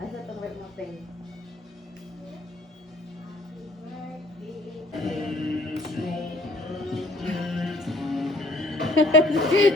Asa itong work mo, pen?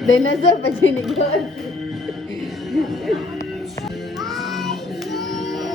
Dinosaur pa sinigaw.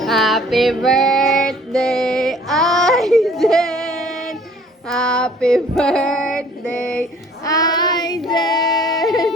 Happy birthday, Aizen! Happy birthday, Aizen!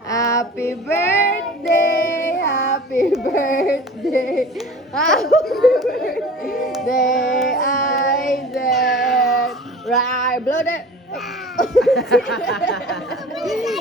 Happy birthday, happy birthday, happy birthday, Aizen! Right, blow that.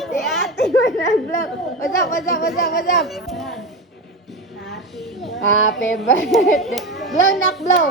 Si ate mo nag-blow. What's up, what's up, what's up, what's up? Happy birthday. Blow, nak, blow.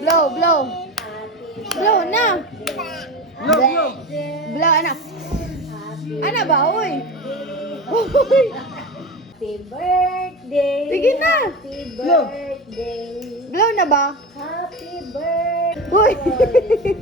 Blow, blow. Blow na. Blow, blow. Blow, anak. Ano ba, uy? Uy. Happy birthday. Sige na. Happy birthday. Blow na ba? Happy birthday. Uy. Happy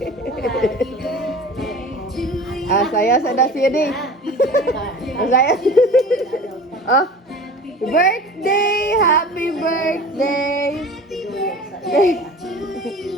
birthday to you. Ah, saya sada siya di. Ah, saya. Oh. Birthday, happy birthday. Happy birthday to you.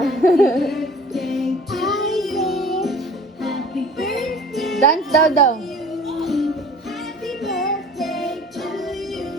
Birthday to you. Happy birthday. Dance daw daw. Happy birthday to you.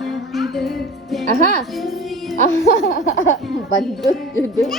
Happy birthday Aha. to you. Aha. Bandot yun.